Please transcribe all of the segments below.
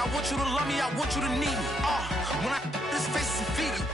I want you to love me, I want you to need me. When I this face is feedy.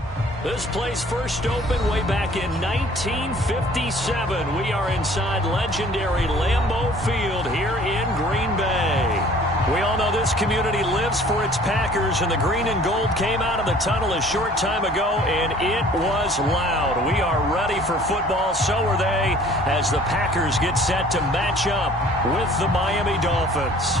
This place first opened way back in 1957. We are inside legendary Lambeau Field here in Green Bay. We all know this community lives for its Packers, and the green and gold came out of the tunnel a short time ago, and it was loud. We are ready for football, so are they, as the Packers get set to match up with the Miami Dolphins.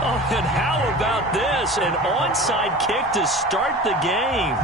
Oh, and how about this? An onside kick to start the game.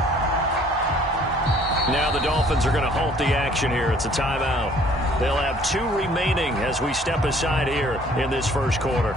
Now the Dolphins are going to halt the action here. It's a timeout. They'll have 2 remaining as we step aside here in this first quarter.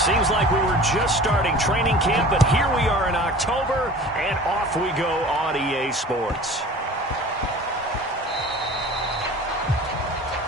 Seems like we were just starting training camp, but here we are in October, and off we go on EA Sports.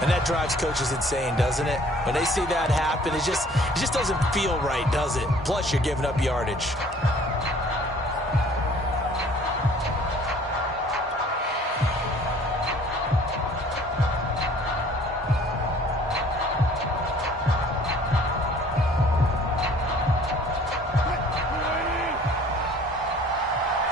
And that drives coaches insane, doesn't it? When they see that happen, it just doesn't feel right, does it? Plus, you're giving up yardage.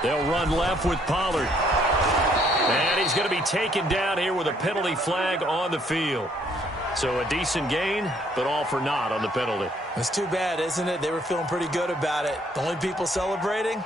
They'll run left with Pollard. And he's going to be taken down here with a penalty flag on the field. So a decent gain, but all for naught on the penalty. It's too bad, isn't it? They were feeling pretty good about it. The only people celebrating,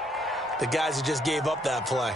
the guys who just gave up that play.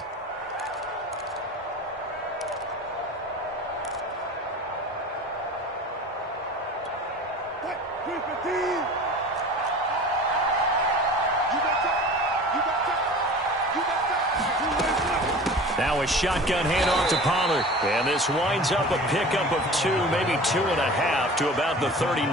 Now a shotgun handoff to Pollard. And this winds up a pickup of 2, maybe 2.5 to about the 39.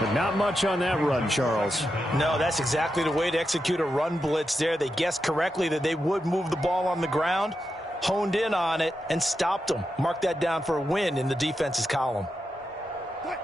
But not much on that run, Charles. No, that's exactly the way to execute a run blitz there. They guessed correctly that they would move the ball on the ground, honed in on it, and stopped them. Mark that down for a win in the defense's column.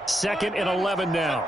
2nd and 11 now.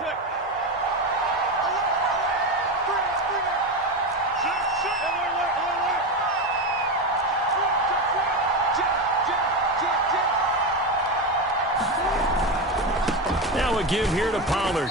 Now a give here to Pollard.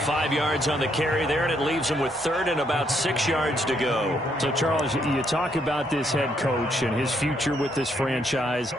5 yards on the carry there, and it leaves him with 3rd and about 6 yards to go. So, Charles, you talk about this head coach and his future with this franchise.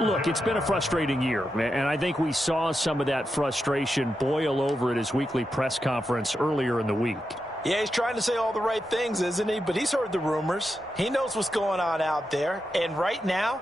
Look, it's been a frustrating year, and I think we saw some of that frustration boil over at his weekly press conference earlier in the week. Yeah, he's trying to say all the right things, isn't he? But he's heard the rumors. He knows what's going on out there. And right now,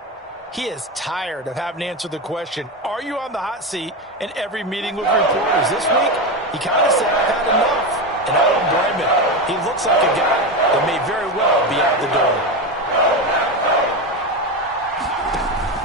he is tired of having to answer the question, are you on the hot seat in every meeting with reporters? This week, he kind of said, I've had enough. And I don't blame him. He looks like a guy that may very well be out the door.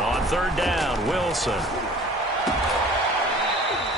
On 3rd down, Wilson.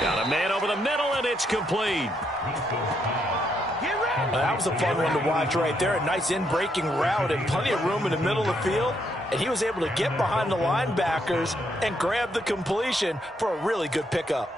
Got a man over the middle, and it's complete. That was a fun one to watch right there. A nice in-breaking route and plenty of room in the middle of the field. And he was able to get behind the linebackers and grab the completion for a really good pickup.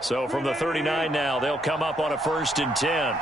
So from the 39 now, they'll come up on a 1st and 10.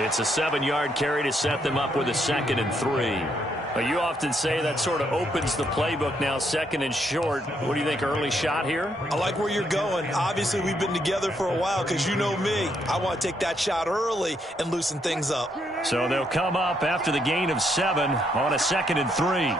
It's a 7-yard carry to set them up with a 2nd and 3. You often say that sort of opens the playbook now, 2nd and short. What do you think, early shot here? I like where you're going. Obviously, we've been together for a while because you know me. I want to take that shot early and loosen things up. So they'll come up after the gain of 7 on a 2nd and 3.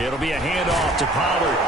It'll be a handoff to Pollard.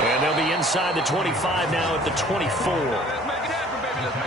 And they'll be inside the 25 now at the 24.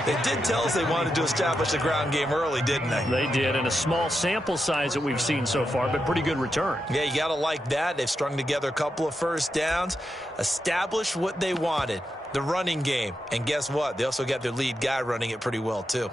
They did tell us they wanted to establish the ground game early, didn't they? They did, and a small sample size that we've seen so far, but pretty good return. Yeah, you got to like that. They've strung together a couple of first downs, established what they wanted, the running game. And guess what? They also got their lead guy running it pretty well, too.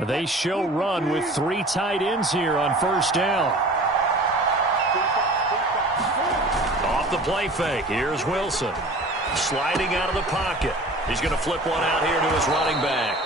They show run with 3 tight ends here on first down. Off the play fake. Here's Wilson. Sliding out of the pocket. He's going to flip one out here to his running back.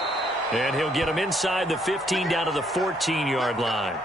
And he'll get him inside the 15 down to the 14-yard line.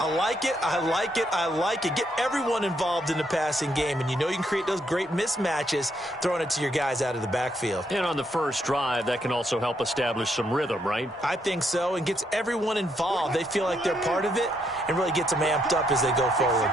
I like it, I like it, I like it. Get everyone involved in the passing game, and you know you can create those great mismatches throwing it to your guys out of the backfield. And on the first drive, that can also help establish some rhythm, right? I think so, and gets everyone involved. They feel like they're part of it and really gets them amped up as they go forward.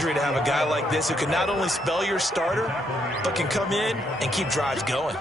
To have a guy like this who can not only spell your starter, but can come in and keep drives going.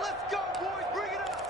Let's go, boys. Bring it up.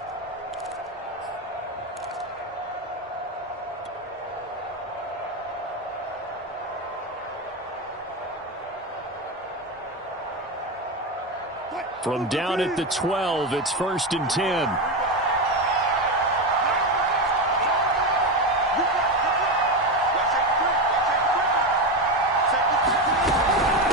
From down at the 12, it's 1st and 10.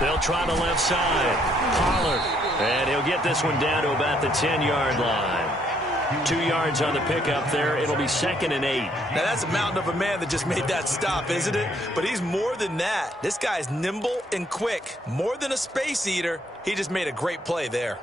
They'll try the left side. Pollard. And he'll get this one down to about the 10-yard line. 2 yards on the pickup there. It'll be 2nd and 8. Now, that's a mountain of a man that just made that stop, isn't it? But he's more than that. This guy's nimble and quick. More than a space eater. He just made a great play there.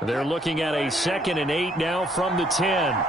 They're looking at a 2nd and 8 now from the 10.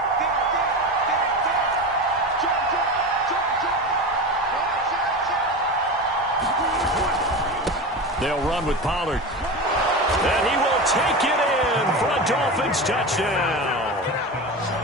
They'll run with Pollard. And he will take it in for a Dolphins touchdown.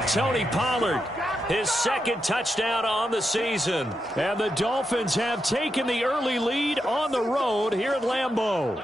Tony Pollard, his 2nd touchdown on the season. And the Dolphins have taken the early lead on the road here at Lambeau.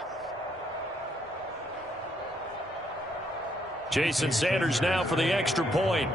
Jason Sanders now for the extra point.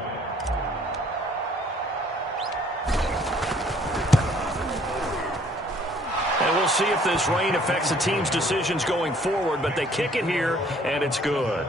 And we'll see if this rain affects the team's decisions going forward, but they kick it here, and it's good.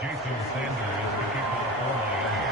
Jason Sanders, the kickoff for Miami.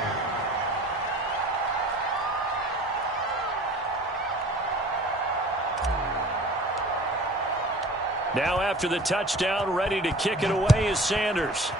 Now after the touchdown, ready to kick it away is Sanders.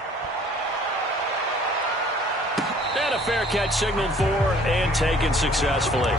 And a fair catch signaled for and taken successfully.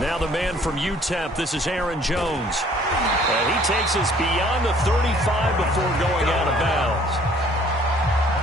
Now the man from UTEP, this is Aaron Jones. And he takes us beyond the 35 before going out of bounds.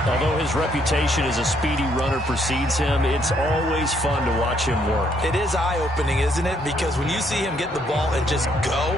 Although his reputation as a speedy runner precedes him, it's always fun to watch him work. It is eye-opening, isn't it? Because when you see him get the ball and just go,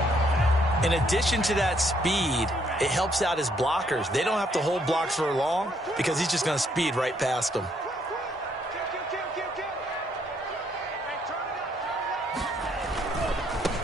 in addition to that speed, it helps out his blockers. They don't have to hold blocks for long because he's just going to speed right past them.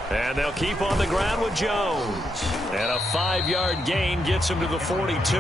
And they'll keep on the ground with Jones. And a 5-yard gain gets him to the 42.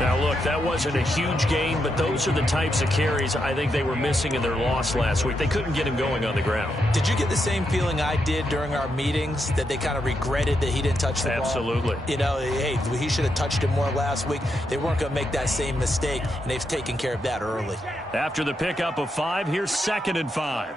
Now, look, that wasn't a huge gain, but those are the types of carries I think they were missing in their loss last week. They couldn't get him going on the ground. Did you get the same feeling I did during our meetings, that they kind of regretted that he didn't touch the ball? Absolutely. You know, hey, he should have touched it more last week. They weren't going to make that same mistake, and they've taken care of that early. After the pickup of 5, here's 2nd and 5.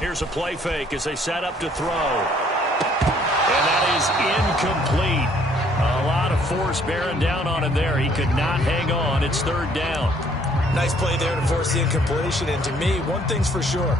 Here's a play fake as they set up to throw. And that is incomplete. A lot of force bearing down on him there. He could not hang on. It's 3rd down. Nice play there to force the incompletion. And to me, one thing's for sure.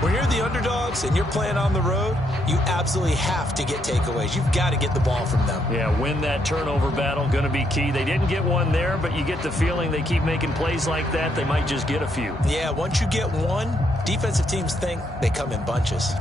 When you're the underdogs and you're playing on the road, you absolutely have to get takeaways. You've got to get the ball from them. Yeah, win that turnover battle, going to be key. They didn't get one there, but you get the feeling they keep making plays like that, they might just get a few. Yeah, once you get one, defensive teams think they come in bunches.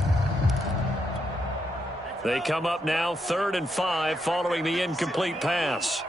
They come up now 3rd and 5 following the incomplete pass.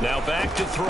Now back to throw.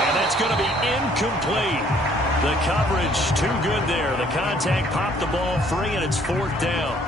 And that's going to be incomplete. The coverage too good there. The contact popped the ball free, and it's 4th down.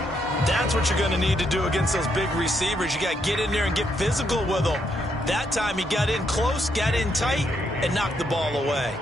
That's what you're going to need to do against those big receivers. You got to get in there and get physical with them. That time he got in close, got in tight, and knocked the ball away.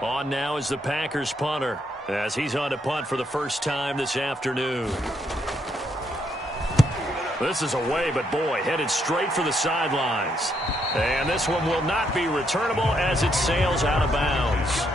On now is the Packers punter, as he's on to punt for the first time this afternoon. This is away, but boy, headed straight for the sidelines. And this one will not be returnable as it sails out of bounds.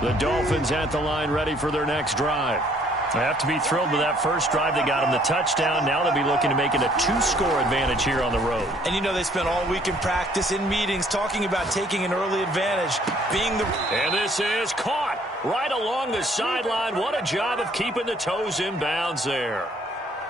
The Dolphins at the line ready for their next drive. They have to be thrilled with that first drive. They got them the touchdown. Now they'll be looking to make it a 2-score advantage here on the road. And you know they spent all week in practice, in meetings, talking about taking an early advantage, being the... And this is caught right along the sideline. What a job of keeping the toes in bounds there.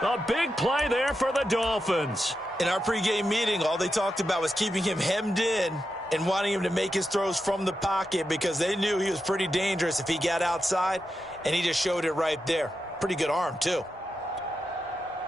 A big play there for the Dolphins. In our pregame meeting, all they talked about was keeping him hemmed in and wanting him to make his throws from the pocket because they knew he was pretty dangerous if he got outside, and he just showed it right there. Pretty good arm, too.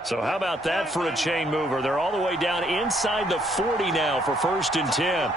So how about that for a chain mover? They're all the way down inside the 40 now for 1st and 10.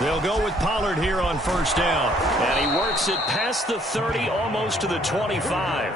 They'll go with Pollard here on 1st down. And he works it past the 30, almost to the 25.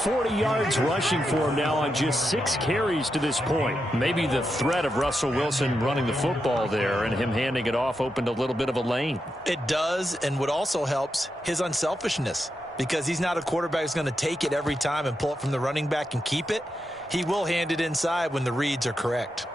40 yards rushing for him now on just 6 carries to this point. Maybe the threat of Russell Wilson running the football there and him handing it off opened a little bit of a lane. It does, and what also helps, his unselfishness. Because he's not a quarterback who's going to take it every time and pull it from the running back and keep it. He will hand it inside when the reads are correct.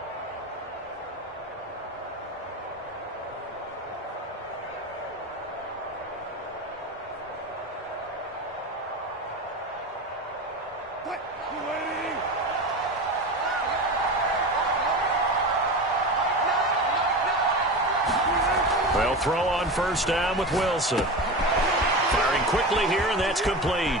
They'll throw on 1st down with Wilson. Firing quickly here, and that's complete.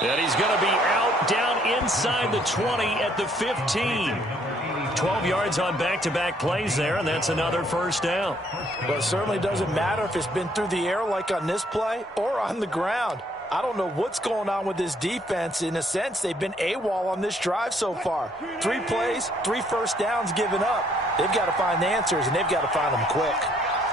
And he's going to be out down inside the 20 at the 15. 12 yards on back-to-back plays there, and that's another 1st down. Well, it certainly doesn't matter if it's been through the air like on this play or on the ground. I don't know what's going on with this defense. In a sense, they've been AWOL on this drive so far. 3 plays, 3 1st downs given up. They've got to find the answers, and they've got to find them quick.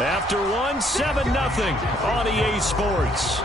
After one, 7-0 on EA Sports.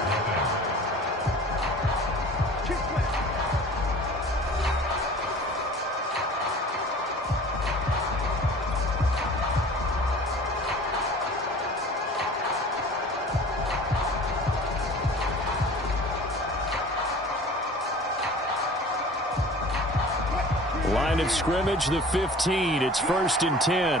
Line of scrimmage, the 15. It's 1st and 10.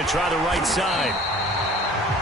going to try the right side.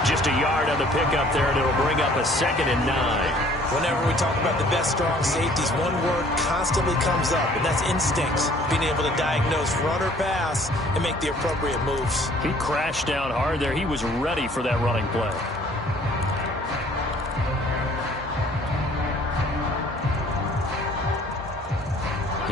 Just a yard on the pickup there, and it'll bring up a 2nd and 9. Whenever we talk about the best strong safeties, one word constantly comes up, and that's instinct. Being able to diagnose run or pass and make the appropriate moves. He crashed down hard there. He was ready for that running play.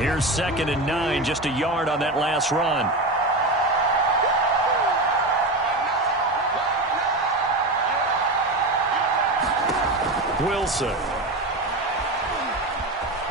Here's 2nd and 9, just a yard on that last run. Wilson.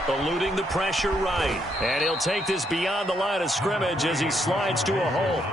Eluding the pressure right. And he'll take this beyond the line of scrimmage as he slides to a hole.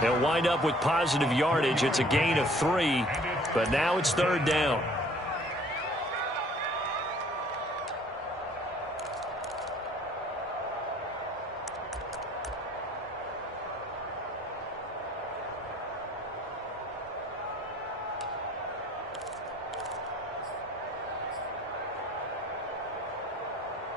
He'll wind up with positive yardage. It's a gain of 3, but now it's 3rd down.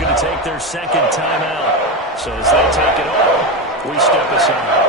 Going to take their 2nd timeout. So as they take it over, we step aside.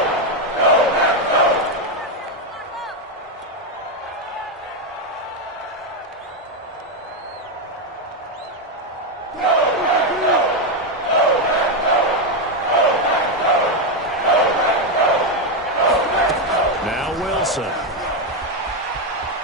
Now Wilson.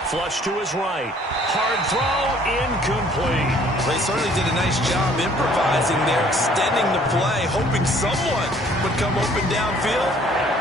Flush to his right. Hard throw, incomplete. They certainly did a nice job improvising there, extending the play, hoping someone would come open downfield,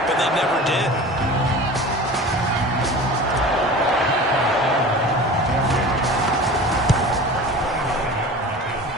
but they never did.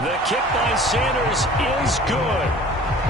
The kick by Sanders is good.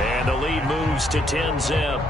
And the lead moves to 10-zip.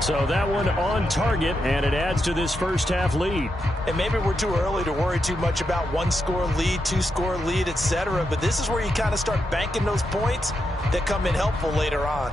So that one on target, and it adds to this first half lead. And maybe we're too early to worry too much about 1-score lead, 2-score lead, etc. But this is where you kind of start banking those points that come in helpful later on.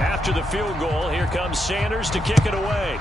After the field goal, here comes Sanders to kick it away.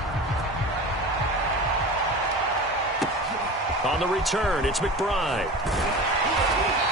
On the return, it's McBride.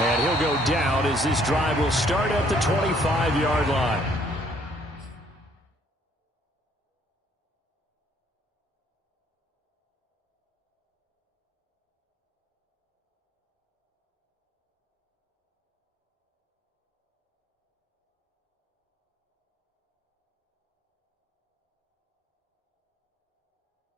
And he'll go down as this drive will start at the 25-yard line.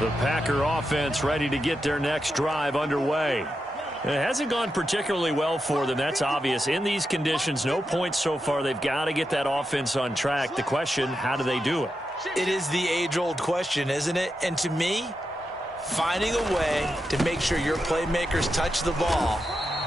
The Packer offense ready to get their next drive underway. It hasn't gone particularly well for them. That's obvious. In these conditions, no points so far. They've got to get that offense on track. The question, how do they do it? It is the age-old question, isn't it? And to me, finding a way to make sure your playmakers touch the ball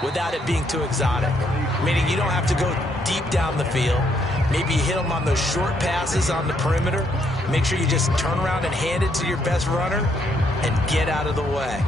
without it being too exotic. Meaning you don't have to go deep down the field. Maybe you hit them on those short passes on the perimeter. Make sure you just turn around and hand it to your best runner and get out of the way.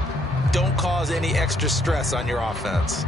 Don't cause any extra stress on your offense.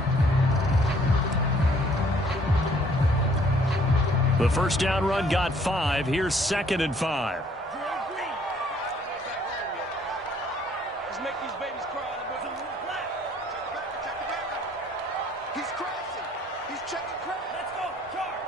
The first down run got 5. Here's 2nd and 5. Let's make these babies cry. He's crashing. He's checking crash. Let's go. Charge.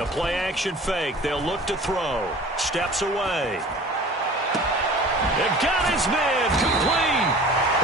A play-action fake. They'll look to throw. Steps away. They got his man. Complete.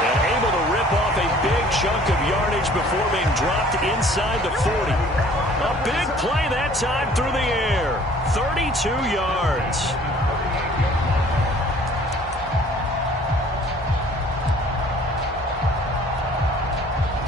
And able to rip off a big chunk of yardage before being dropped inside the 40. A big play that time through the air. 32 yards.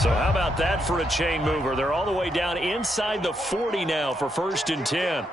So how about that for a chain mover? They're all the way down inside the 40 now for 1st and 10.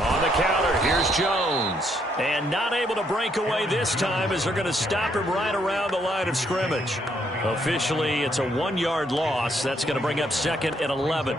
On the counter, here's Jones. And not able to break away this time as they're going to stop him right around the line of scrimmage. Officially, it's a 1-yard loss. That's going to bring up 2nd and 11.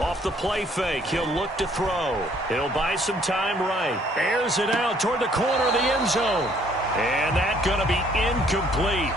Off the play fake, he'll look to throw. He'll buy some time right. Airs it out toward the corner of the end zone. And that's going to be incomplete.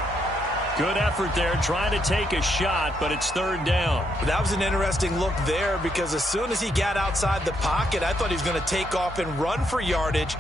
Good effort there, trying to take a shot, but it's 3rd down. That was an interesting look there because as soon as he got outside the pocket, I thought he was going to take off and run for yardage.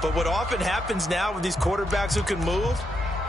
But what often happens now with these quarterbacks who can move,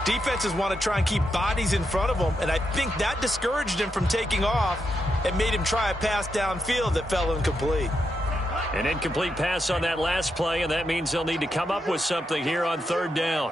defenses want to try and keep bodies in front of them, and I think that discouraged him from taking off and made him try a pass downfield that fell incomplete. An incomplete pass on that last play, and that means they'll need to come up with something here on 3rd down.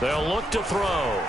They'll look to throw.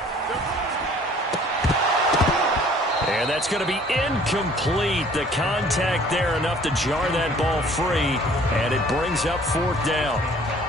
And that's going to be incomplete. The contact there enough to jar that ball free, and it brings up 4th down.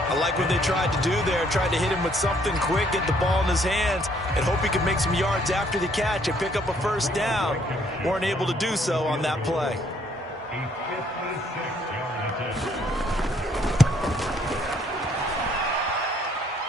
I like what they tried to do there, tried to hit him with something quick, get the ball in his hands, and hope he could make some yards after the catch and pick up a 1st down. Weren't able to do so on that play.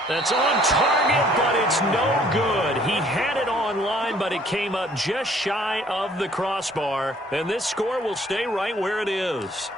That's on target, but it's no good. He had it on line, but it came up just shy of the crossbar. And this score will stay right where it is.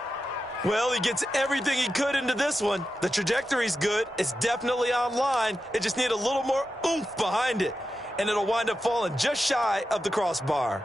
Well, he gets everything he could into this one. The trajectory's good. It's definitely on line. It just needs a little more oomph behind it. And it'll wind up falling just shy of the crossbar.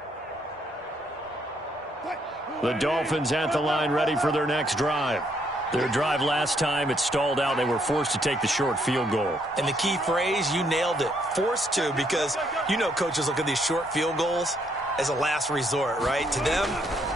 The Dolphins at the line ready for their next drive. Their drive last time, it stalled out. They were forced to take the short field goal. And the key phrase, you nailed it, forced to, because you know coaches look at these short field goals as a last resort, right? To them,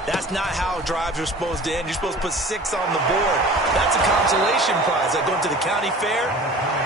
that's not how drives are supposed to end. You're supposed to put 6 on the board. That's a consolation prize. Like going to the county fair,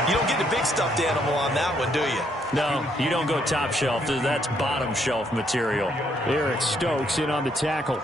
you don't get the big stuffed animal on that one, do you? No, you don't go top shelf. That's bottom shelf material. Eric Stokes in on the tackle.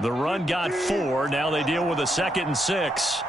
The run got 4. Now they deal with a 2nd and 6.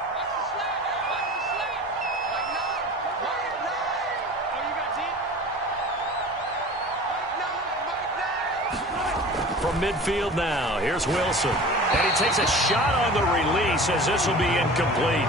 From midfield now, here's Wilson. And he takes a shot on the release as this will be incomplete.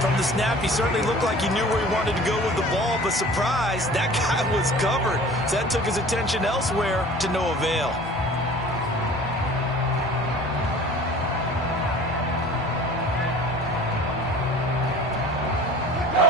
From the snap, he certainly looked like he knew where he wanted to go with the ball, but surprise, that guy was covered. So that took his attention elsewhere to no avail.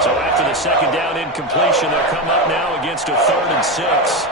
So after the 2nd down incompletion, they'll come up now against a 3rd and 6.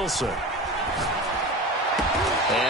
Wilson. And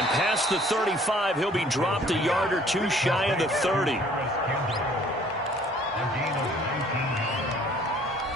past the 35, he'll be dropped a yard or two shy of the 30.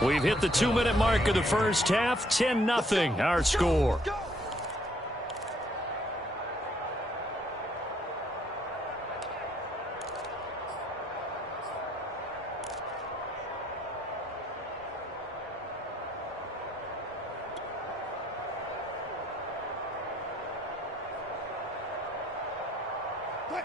We've hit the 2-minute mark of the first half. 10-0 our score.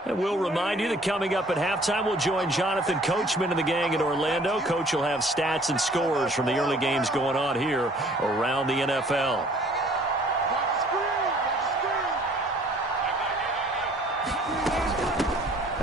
And we'll remind you that coming up at halftime, we'll join Jonathan Coachman and the gang in Orlando. Coach will have stats and scores from the early games going on here around the NFL.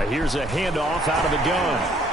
Here's a handoff out of the gun.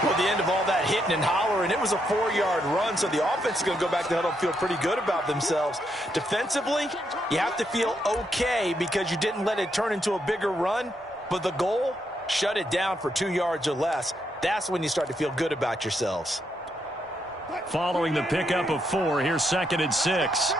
Well, the end of all that hitting and hollering, it was a 4-yard run, so the offense is going to go back to the huddle and feel pretty good about themselves. Defensively, you have to feel okay because you didn't let it turn into a bigger run, but the goal, shut it down for 2 yards or less. That's when you start to feel good about yourselves. Following the pickup of 4, here's 2nd and 6.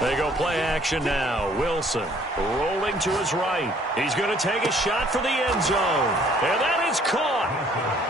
They go play action now. Wilson rolling to his right. He's going to take a shot for the end zone. And that is caught.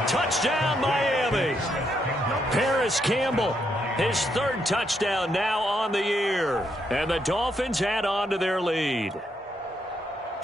Touchdown, Miami. Paris Campbell, his 3rd touchdown now on the year. And the Dolphins add on to their lead.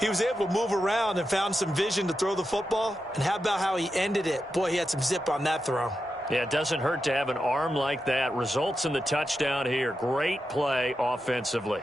He was able to move around and found some vision to throw the football. And how about how he ended it? Boy, he had some zip on that throw. Yeah, it doesn't hurt to have an arm like that. Results in the touchdown here. Great play offensively.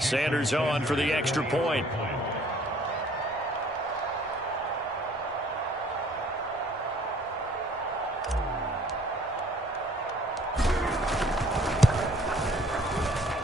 Sanders on for the extra point.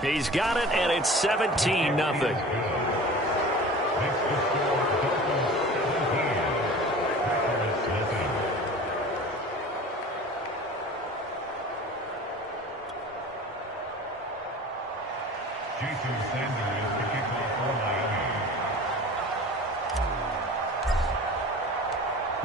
He's got it, and it's 17-0.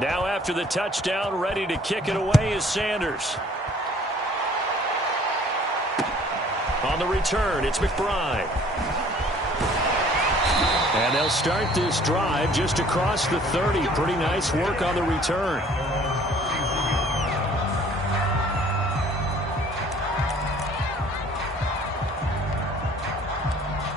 Now after the touchdown, ready to kick it away is Sanders. On the return, it's McBride. And they'll start this drive just across the 30. Pretty nice work on the return.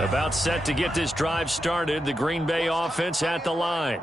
About set to get this drive started. The Green Bay offense at the line.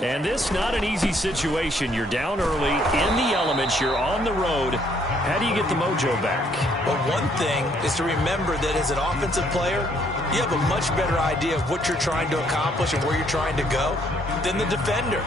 And this not an easy situation. You're down early, in the elements, you're on the road. How do you get the mojo back? Well, one thing is to remember that as an offensive player, you have a much better idea of what you're trying to accomplish and where you're trying to go than the defender.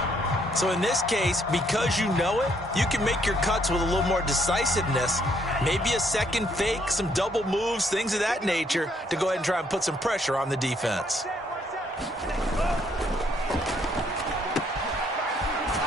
So in this case, because you know it, you can make your cuts with a little more decisiveness, maybe a second fake, some double moves, things of that nature, to go ahead and try and put some pressure on the defense.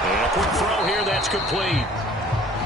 And a quick throw here, that's complete.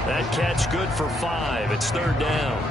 That catch good for 5. It's 3rd down.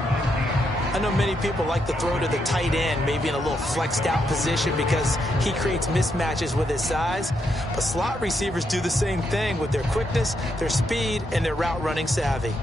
I know many people like to throw to the tight end, maybe in a little flexed out position because he creates mismatches with his size. But slot receivers do the same thing with their quickness, their speed, and their route running savvy.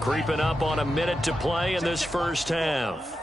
Creeping up on a minute to play in this first half.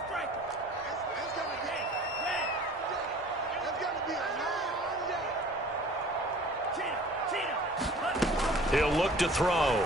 He'll look to throw.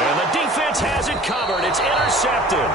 And the defense has it covered. It's intercepted.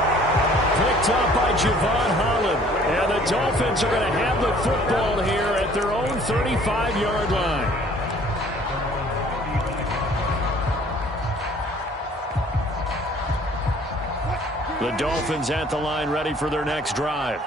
Picked up by Javon Holland. And the Dolphins are going to have the football here at their own 35-yard line. The Dolphins at the line ready for their next drive.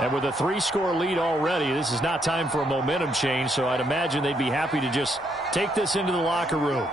And with a 3-score lead already, this is not time for a momentum change, so I'd imagine they'd be happy to just take this into the locker room.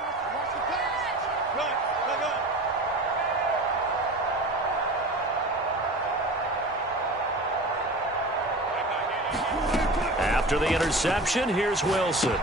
interception. Here's Wilson.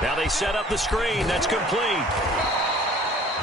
Now they set up the screen. That's complete.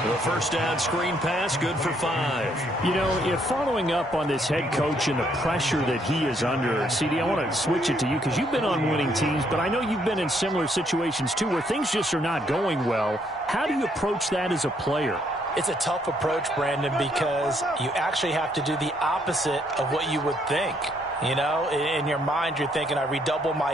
The first down screen pass, good for 5. You know, if following up on this head coach and the pressure that he is under, CD, I want to switch it to you because you've been on winning teams, but I know you've been in similar situations too where things just are not going well. How do you approach that as a player? It's a tough approach, Brandon, because you actually have to do the opposite of what you would think. You know, in your mind, you're thinking, I redouble my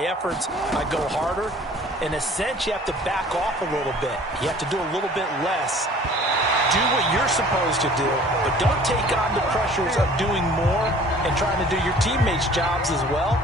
efforts, I go harder. In a sense, you have to back off a little bit. You have to do a little bit less. Do what you're supposed to do, but don't take on the pressures of doing more and trying to do your teammates' jobs as well.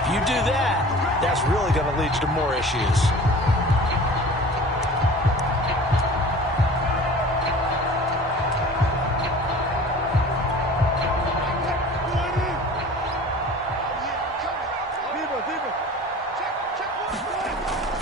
If you do that, that's really going to lead you to more issues.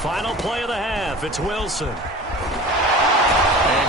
Final play of the half. It's Wilson. And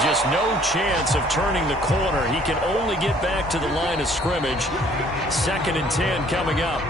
just no chance of turning the corner. He can only get back to the line of scrimmage. 2nd and 10 coming up.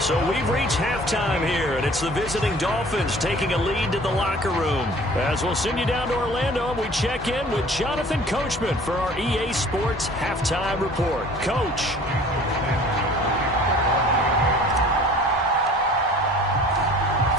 So we've reached halftime here, and it's the visiting Dolphins taking a lead to the locker room. As we'll send you down to Orlando, and we check in with Jonathan Coachman for our EA Sports Halftime Report. Coach.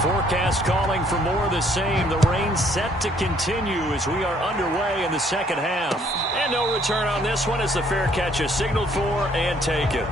Forecast calling for more of the same. The rain set to continue as we are underway in the second half. And no return on this one as the fair catch is signaled for and taken.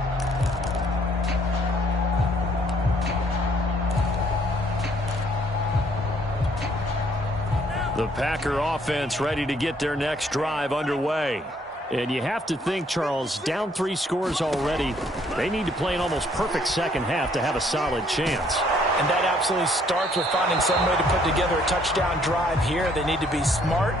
The Packer offense ready to get their next drive underway. And you have to think, Charles, down 3 scores already. They need to play an almost perfect second half to have a solid chance. And that absolutely starts with finding some way to put together a touchdown drive here. They need to be smart,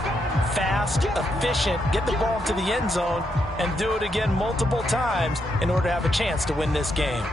fast, efficient, get the ball to the end zone, and do it again multiple times in order to have a chance to win this game.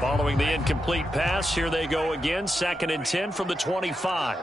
Following the incomplete pass, here they go again. 2nd and 10 from the 25.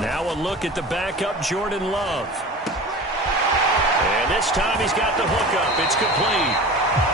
Now a look at the backup, Jordan Love. And this time he's got the hookup. It's complete.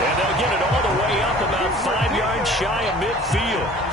And they'll get it all the way up about 5 yards shy of midfield.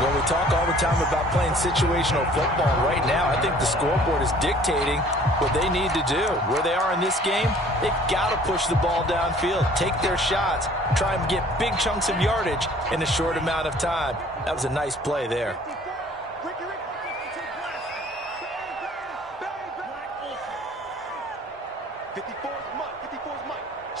Well, we talk all the time about playing situational football. Right now, I think the scoreboard is dictating what they need to do. Where they are in this game, they've got to push the ball downfield, take their shots, try and get big chunks of yardage in a short amount of time. That was a nice play there.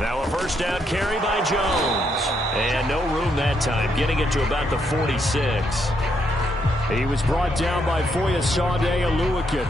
Now a first down carry by Jones. And no room that time, getting it to about the 46. He was brought down by Foyesade Oluwakin.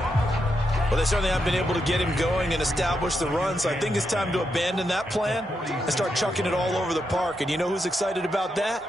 Well, they certainly have been able to get him going and establish the run, so I think it's time to abandon that plan and start chucking it all over the park. And you know who's excited about that?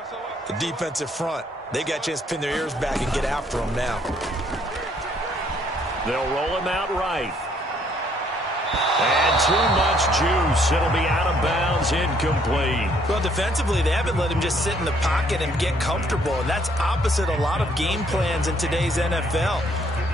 The defensive front. They got a chance to pin their ears back and get after him now. They'll roll him out right. And too much juice. It'll be out of bounds, incomplete. Well, defensively, they haven't let him just sit in the pocket and get comfortable, and that's opposite a lot of game plans in today's NFL.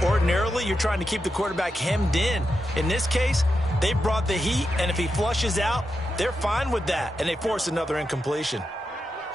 Ordinarily, you're trying to keep the quarterback hemmed in. In this case, they brought the heat, and if he flushes out, they're fine with that, and they force another incompletion.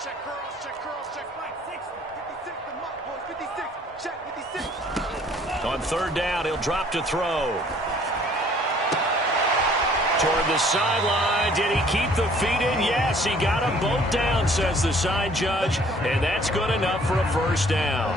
Check curls, check curls, check right. 56, the muck, boys, 56, check 56. On 3rd down, he'll drop to throw. Toward the sideline. Did he keep the feet in? Yes, he got them both down, says the side judge, and that's good enough for a first down.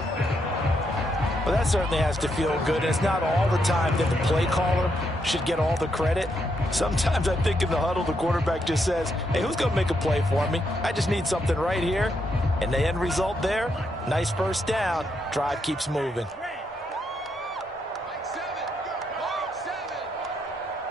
Well, that certainly has to feel good. And it's not all the time that the play caller should get all the credit. Sometimes I think in the huddle, the quarterback just says, hey, who's going to make a play for me? I just need something right here. And the end result there, nice first down. Drive keeps moving.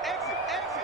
Exit, exit.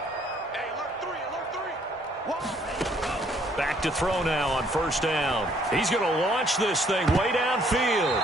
Back to throw now on first down. He's going to launch this thing way downfield.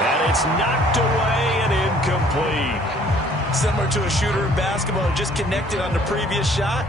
And it's knocked away and incomplete. Similar to a shooter in basketball who just connected on the previous shot.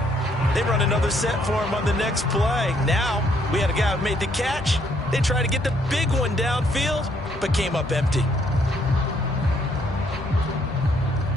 They run another set for him on the next play. Now, we had a guy who made the catch. They tried to get the big one downfield, but came up empty.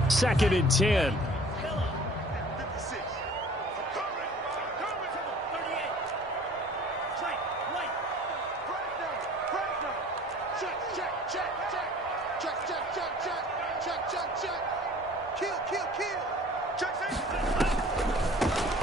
2nd and 10.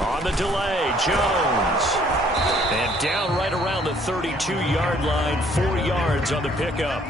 On the delay, Jones. And down right around the 32-yard line, 4 yards on the pickup.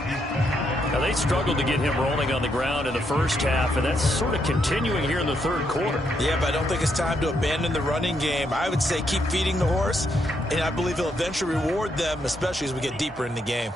Now, they struggled to get him rolling on the ground in the first half, and that's sort of continuing here in the third quarter. Yeah, but I don't think it's time to abandon the running game. I would say keep feeding the horse, and I believe he'll eventually reward them, especially as we get deeper in the game.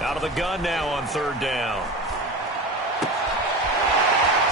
Out of the gun now on third down.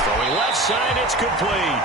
Throwing left side, it's complete.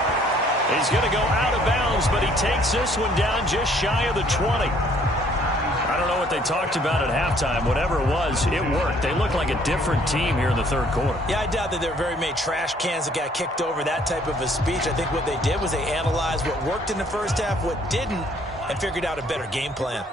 He's going to go out of bounds, but he takes this one down just shy of the 20. I don't know what they talked about at halftime. Whatever it was, it worked. They look like a different team here in the third quarter. Yeah, I doubt that there were very many trash cans that got kicked over, that type of a speech. I think what they did was they analyzed what worked in the first half, what didn't, and figured out a better game plan.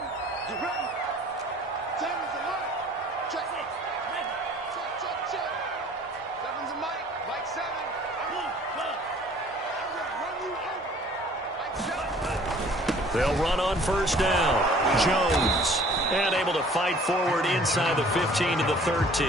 They'll run on first down. Jones, and able to fight forward inside the 15 to the 13.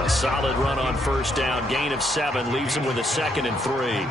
A solid run on first down. Gain of 7 leaves him with a 2nd and 3.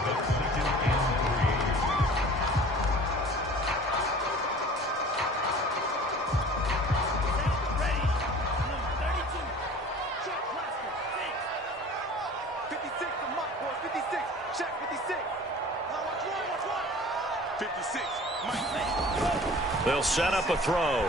They'll set up a throw.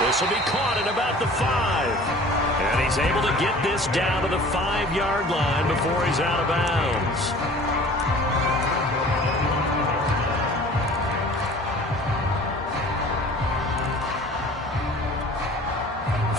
This will be caught at about the 5. And he's able to get this down to the 5-yard line before he's out of bounds.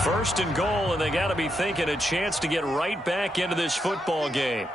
First and goal, and they got to be thinking a chance to get right back into this football game.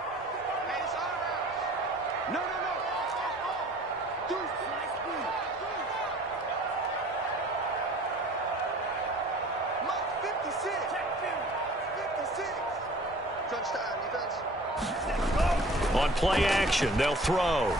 On play action, they'll throw.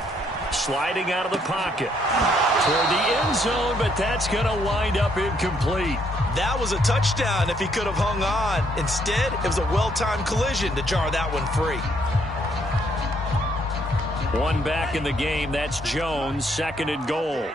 Sliding out of the pocket toward the end zone, but that's going to wind up incomplete. That was a touchdown if he could have hung on. Instead, it was a well-timed collision to jar that one free. One back in the game. That's Jones, 2nd and goal.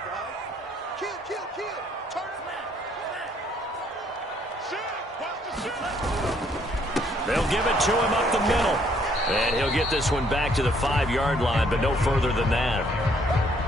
They'll give it to him up the middle. And he'll get this one back to the 5-yard line, but no further than that.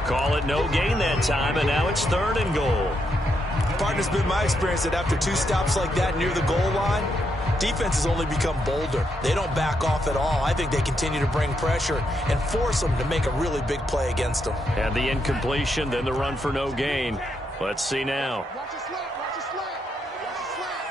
Call it no gain that time, and now it's 3rd and goal. Partner, it's been my experience that after 2 stops like that near the goal line, defenses only become bolder. They don't back off at all. I think they continue to bring pressure and force them to make a really big play against them. And the incompletion, then the run for no gain. Let's see now. Watch the slap, watch the slap. Watch the slap.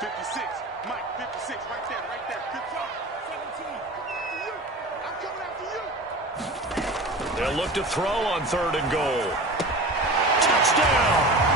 56, Mike, 56, right there, right there. Good job. 17. I'm coming after you. They'll look to throw on 3rd and goal. Touchdown!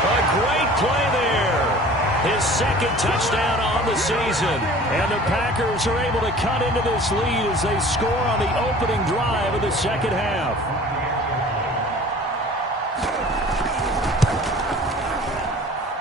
A great play there. His 2nd touchdown on the season. And the Packers are able to cut into this lead as they score on the opening drive of the 2nd half.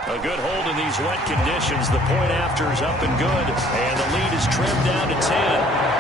A good hold in these wet conditions. The point after is up and good. And the lead is trimmed down to 10.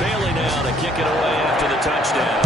Bailey now to kick it away after the touchdown.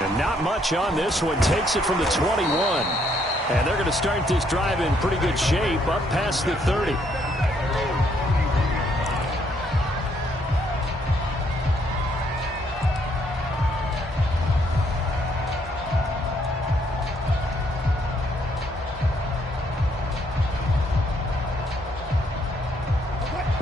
And not much on this one. Takes it from the 21. And they're going to start this drive in pretty good shape up past the 30.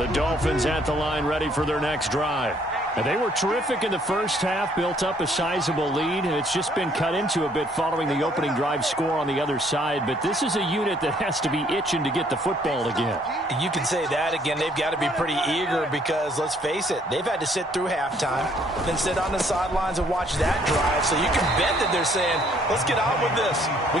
The Dolphins at the line ready for their next drive. And they were terrific in the first half, built up a sizable lead. It's just been cut into a bit following the opening drive score on the other side. But this is a unit that has to be itching to get the football again. You can say that again. They've got to be pretty eager because, let's face it, they've had to sit through halftime, then sit on the sidelines and watch that drive. So you can bet that they're saying, let's get on with this. We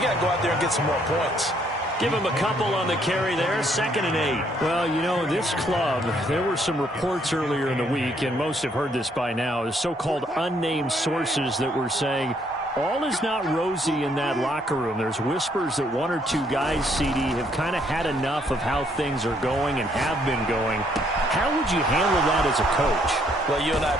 got to go out there and get some more points. Give him a couple on the carry there, 2nd and 8. Well, you know, this club, there were some reports earlier in the week, and most have heard this by now, the so-called unnamed sources that were saying all is not rosy in that locker room. There's whispers that 1 or 2 guys, CD, have kind of had enough of how things are going and have been going. How would you handle that as a coach? Well, you and I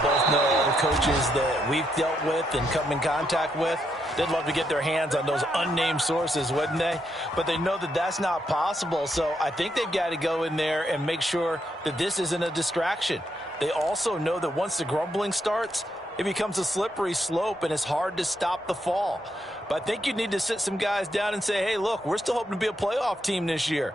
both know all the coaches that we've dealt with and come in contact with. They'd love to get their hands on those unnamed sources, wouldn't they? But they know that that's not possible, so I think they've got to go in there and make sure that this isn't a distraction. They also know that once the grumbling starts, it becomes a slippery slope, and it's hard to stop the fall. But I think you need to sit some guys down and say, hey, look, we're still hoping to be a playoff team this year.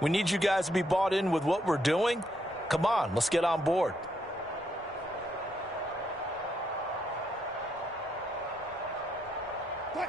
We need you guys to be bought in with what we're doing. Come on, let's get on board. I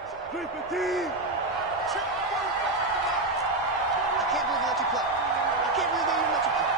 can't believe he let you play. I can't believe they even let you play.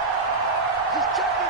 He's checking.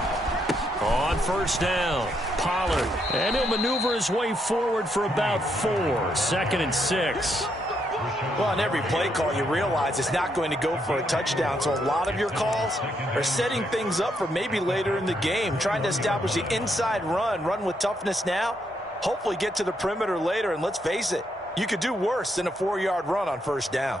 On first down, Pollard. And he'll maneuver his way forward for about 4. 2nd and 6. Well, on every play call, you realize it's not going to go for a touchdown. So a lot of your calls are setting things up for maybe later in the game, trying to establish the inside run with toughness now. Hopefully get to the perimeter later, and let's face it, you could do worse than a 4-yard run on first down.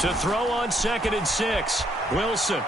To throw on 2nd and 6, Wilson.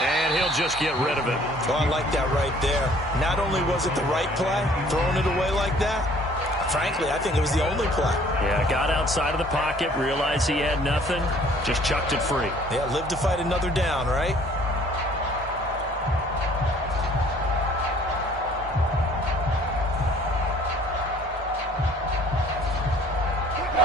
And he'll just get rid of it. Well, I like that right there. Not only was it the right play, throwing it away like that, frankly, I think it was the only play. Yeah, got outside of the pocket, realized he had nothing, just chucked it free. Yeah, live to fight another down, right?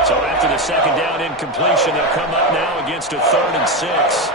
So after the 2nd down incompletion, they'll come up now against a 3rd and 6.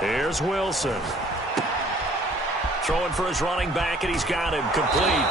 Here's Wilson. Throwing for his running back, and he's got him complete.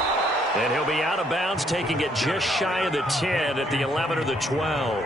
And he'll be out of bounds, taking it just shy of the 10 at the 11 or the 12.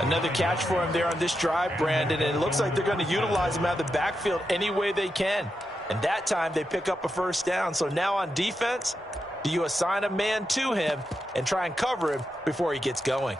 Another catch for him there on this drive, Brandon, and it looks like they're going to utilize him out of the backfield any way they can. And that time they pick up a first down. So now on defense, do you assign a man to him and try and cover him before he gets going?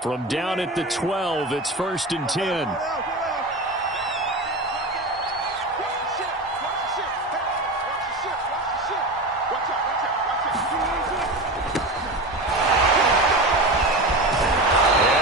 From down at the 12, it's 1st and 10. And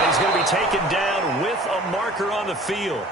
he's going to be taken down with a marker on the field.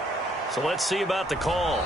So let's see about the call.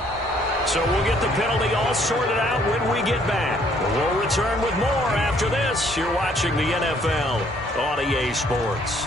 So we'll get the penalty all sorted out when we get back. We'll return with more after this. You're watching the NFL on EA Sports.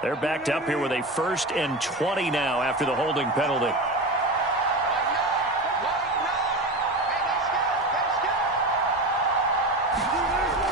They're backed up here with a 1st and 20 now after the holding penalty.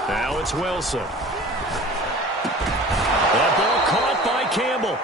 Now it's Wilson. That ball caught by Campbell.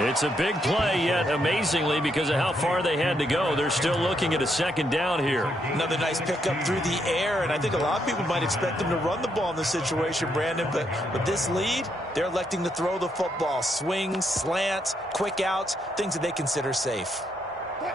It's a big play, yet amazingly, because of how far they had to go, they're still looking at a 2nd down here. Another nice pickup through the air, and I think a lot of people might expect them to run the ball in this situation, Brandon, but with this lead, they're electing to throw the football. Swings, slants, quick outs, things that they consider safe.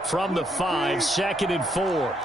From the 5, 2nd and 4.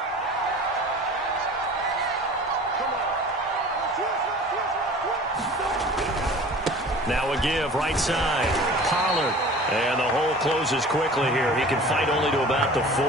Now a give, right side. Pollard. And the hole closes quickly here. He can fight only to about the 4.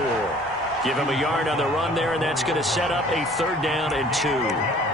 Give him a yard on the run there, and that's going to set up a 3rd down and 2.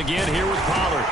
Again here with Pollard.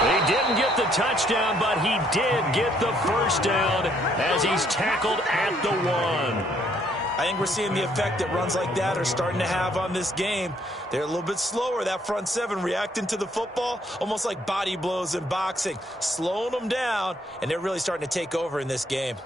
He didn't get the touchdown, but he did get the 1st down as he's tackled at the 1. I think we're seeing the effect that runs like that are starting to have on this game. They're a little bit slower, that front 7, reacting to the football, almost like body blows in boxing, slowing them down, and they're really starting to take over in this game.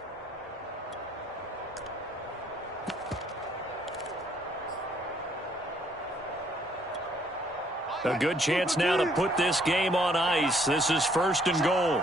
A good chance now to put this game on ice. This is 1st and goal.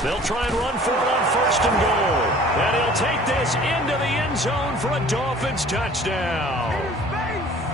They'll try and run for it on 1st and goal. And he'll take this into the end zone for a Dolphins touchdown.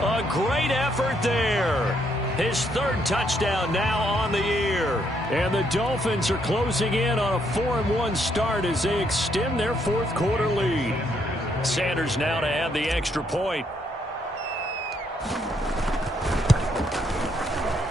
A great effort there. His 3rd touchdown now on the year. And the Dolphins are closing in on a 4-1 start as they extend their 4th quarter lead. Sanders now to have the extra point.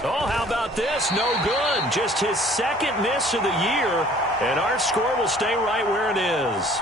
Oh, how about this? No good. Just his 2nd miss of the year, and our score will stay right where it is.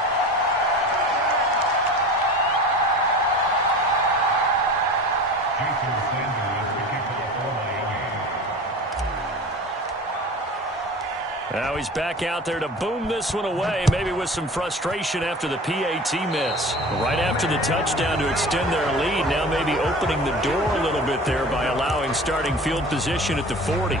Now he's back out there to boom this one away, maybe with some frustration after the PAT miss. Right after the touchdown to extend their lead, now maybe opening the door a little bit there by allowing starting field position at the 40.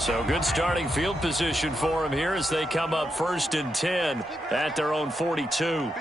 So good starting field position for him here as they come up 1st and 10 at their own 42.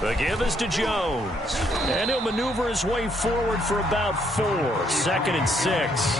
The give is to Jones. And he'll maneuver his way forward for about 4. 2nd and 6.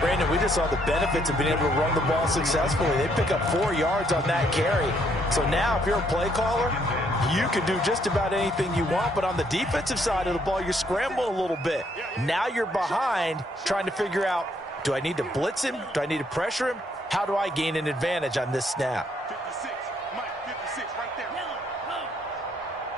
Brandon, we just saw the benefits of being able to run the ball successfully. They pick up 4 yards on that carry. So now if you're a play caller, you can do just about anything you want. But on the defensive side of the ball, you're scrambling a little bit. Now you're behind trying to figure out, do I need to blitz him? Do I need to pressure him? How do I gain an advantage on this snap? 56, Mike, 56, right there.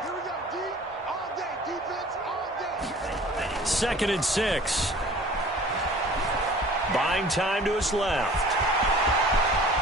Here we go, D. All day, defense, all day. 2nd and 6. Buying time to his left.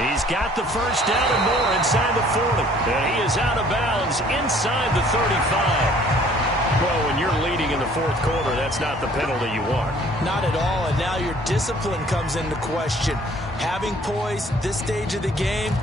He's got the 1st down and more inside the 40. And he is out of bounds inside the 35. Well, when you're leading in the 4th quarter, that's not the penalty you want. Not at all, and now your discipline comes into question. Having poise this stage of the game,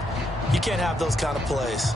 you can't have those kind of plays.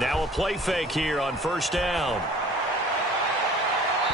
Now a play fake here on 1st down.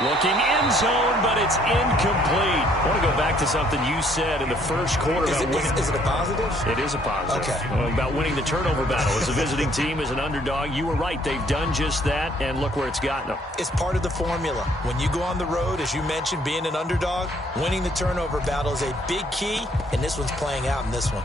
Looking end zone, but it's incomplete. I want to go back to something you said in the 1st quarter. Is it a positive? It is a positive. Okay. About winning the turnover battle. As a visiting team, as an underdog, you were right. They've done just that, and look where it's gotten them. It's part of the formula. When you go on the road, as you mentioned, being an underdog, winning the turnover battle is a big key, and this one's playing out in this one.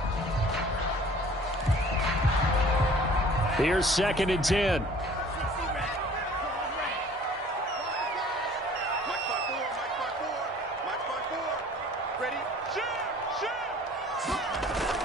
Here's 2nd and 10.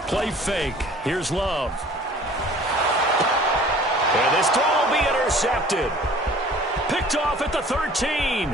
Play fake. Here's Love. And this throw will be intercepted. Picked off at the 13.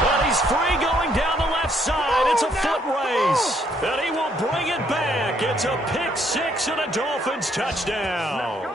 And he's free going down the left side. It's a foot race. And he will bring it back. It's a pick 6 and a Dolphins touchdown.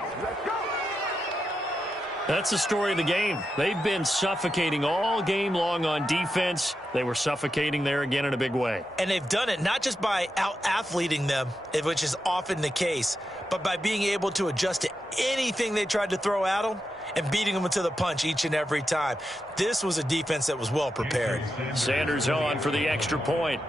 That's the story of the game. They've been suffocating all game long on defense. They were suffocating there again in a big way. And they've done it not just by out-athleting them, which is often the case, but by being able to adjust to anything they tried to throw at them and beating them to the punch each and every time. This was a defense that was well prepared. Sanders on for the extra point.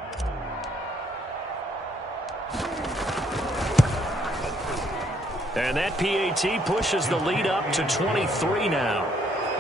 And that PAT pushes the lead up to 23 now.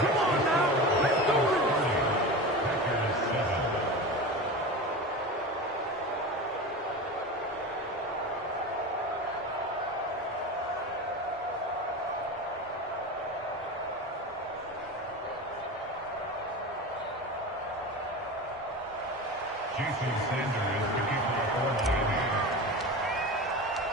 Come on now, let's do it.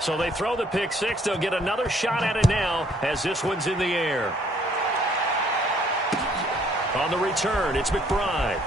So they throw the pick six. They'll get another shot at it now as this one's in the air. On the return, it's McBride.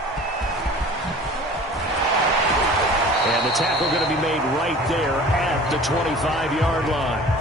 And the tackle going to be made right there at the 25-yard line.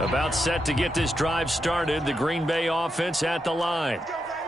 About set to get this drive started. The Green Bay offense at the line.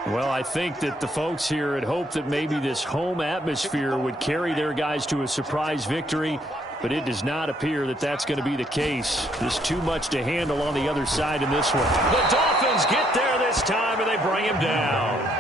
Well, I think that the folks here had hoped that maybe this home atmosphere would carry their guys to a surprise victory, but it does not appear that that's going to be the case. There's too much to handle on the other side in this one. The Dolphins get there this time, and they bring him down.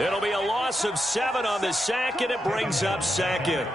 It'll be a loss of 7 on the sack, and it brings up second.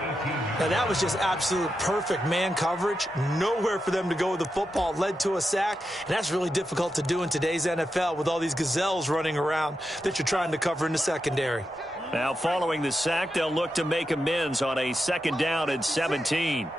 Now, that was just absolute perfect man coverage. Nowhere for them to go with the football. It led to a sack, and that's really difficult to do in today's NFL with all these gazelles running around that you're trying to cover in the secondary. Now, following the sack, they'll look to make amends on a 2nd down and 17.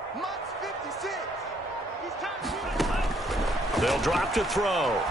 They'll drop to throw.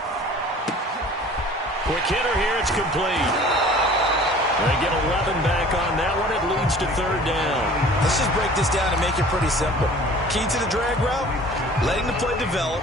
Quick hitter here, it's complete. They get 11 back on that one. It leads to 3rd down. Let's just break this down and make it pretty simple. Key to the drag route, letting the play develop,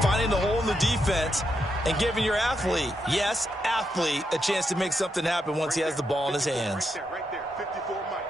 finding the hole in the defense, and giving your athlete, yes, athlete, a chance to make something happen once he has the ball in his hands. Right there, 54 Mike.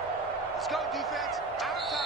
Let's go, defense.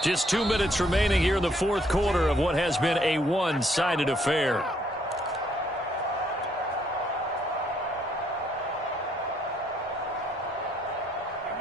Just 2 minutes remaining here in the 4th quarter of what has been a one-sided affair.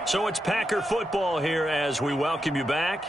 So it's Packer football here as we welcome you back.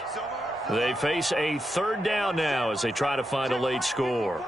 They face a 3rd down now as they try to find a late score. Let's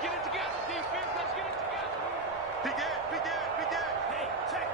get it together, defense. Let's get it together. Big Ed. Hey, check,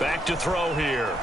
Back to throw here.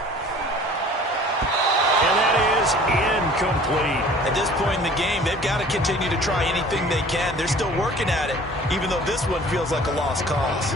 And that is incomplete. At this point in the game, they've got to continue to try anything they can. They're still working at it, even though this one feels like a lost cause.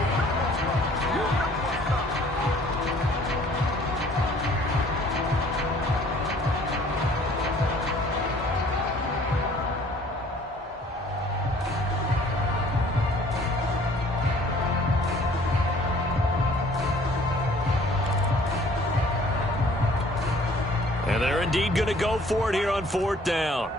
And they're indeed going to go for it here on 4th down.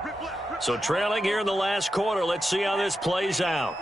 So trailing here in the last quarter. Let's see how this plays out.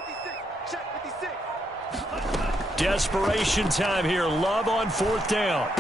Desperation time here. Love on 4th down.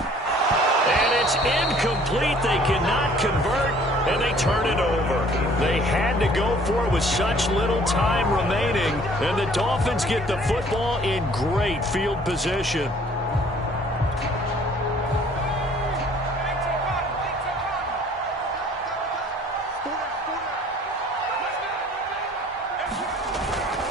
And it's incomplete. They cannot convert, and they turn it over. They had to go for it with such little time remaining, and the Dolphins get the football in great field position.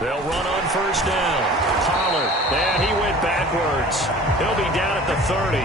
They'll run on 1st down. Pollard, and he went backwards. He'll be down at the 30.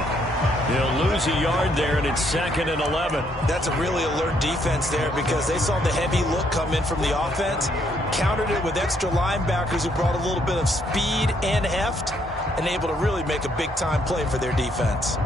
He'll lose a yard there, and it's 2nd and 11. That's a really alert defense there because they saw the heavy look come in from the offense, countered it with extra linebackers who brought a little bit of speed and heft, and able to really make a big-time play for their defense.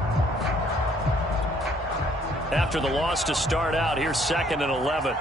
After the loss to start out, here's 2nd and 11.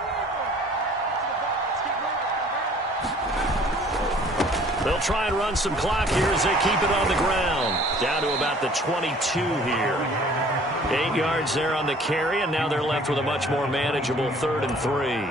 They'll try and run some clock here as they keep it on the ground. Down to about the 22 here. 8 yards there on the carry, and now they're left with a much more manageable 3rd and 3.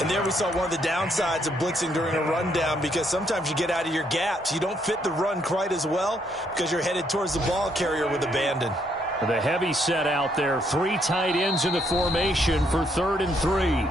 And there we saw one of the downsides of blitzing during a rundown, because sometimes you get out of your gaps. You don't fit the run quite as well because you're headed towards the ball carrier with abandon. The heavy set out there. 3 tight ends in the formation for 3rd and 3.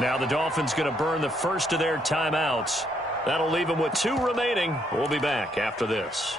Now the Dolphins going to burn the first of their timeouts. That'll leave them with 2 remaining. We'll be back after this.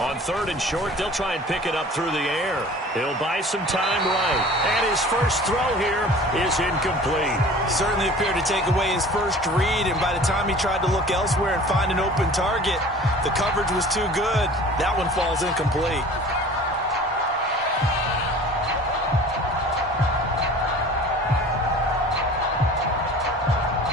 On 3rd and short, they'll try and pick it up through the air. He'll buy some time right. And his first throw here is incomplete. Certainly appeared to take away his first read, and by the time he tried to look elsewhere and find an open target, the coverage was too good. That one falls incomplete.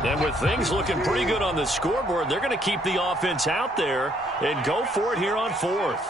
And with things looking pretty good on the scoreboard, they're going to keep the offense out there and go for it here on 4th.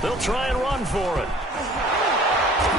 They'll try and run for it.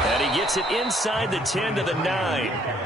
And he gets it inside the 10 to the 9.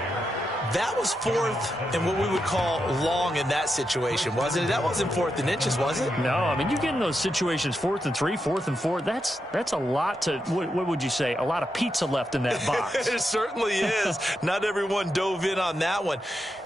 That was 4th and what we would call long in that situation, wasn't it? That wasn't 4th and inches, was it? No, I mean, you get in those situations 4th and 3, 4th and 4. That's a lot to, what would you say, a lot of pizza left in that box. It certainly is. Not everyone dove in on that one.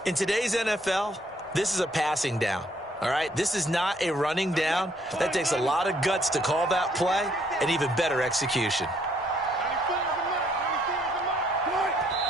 In today's NFL, this is a passing down. All right, this is not a running down. That takes a lot of guts to call that play, and even better execution.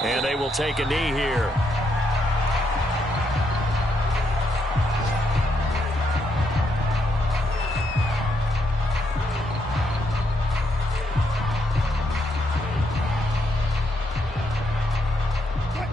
And they will take a knee here.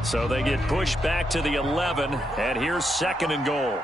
So they get pushed back to the 11, and here's 2nd and goal.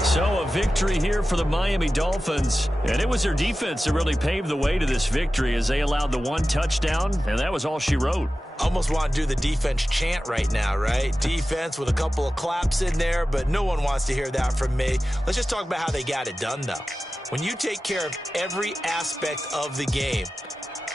So a victory here for the Miami Dolphins, and it was their defense that really paved the way to this victory as they allowed the 1 touchdown, and that was all she wrote. Almost want to do the defense chant right now, right? Defense with a couple of claps in there, but no one wants to hear that from me. Let's just talk about how they got it done, though. When you take care of every aspect of the game,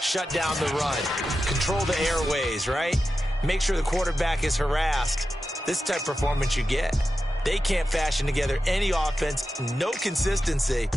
shut down the run, control the airways, right? Make sure the quarterback is harassed. This type of performance you get. They can't fashion together any offense, no consistency,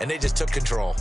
and they just took control.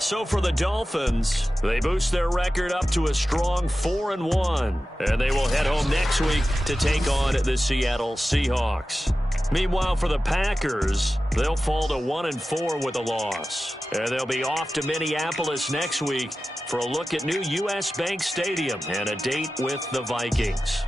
So for the Dolphins, they boost their record up to a strong 4-1, and they will head home next week to take on the Seattle Seahawks. Meanwhile, for the Packers, they'll fall to 1-4 with a loss, and they'll be off to Minneapolis next week for a look at new U.S. Bank Stadium and a date with the Vikings.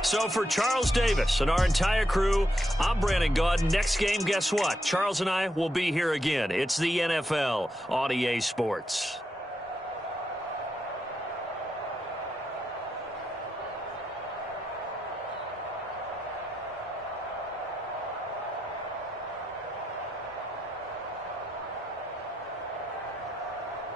So for Charles Davis and our entire crew, I'm Brandon Gaudin. Next game, guess what? Charles and I will be here again. It's the NFL on EA Sports.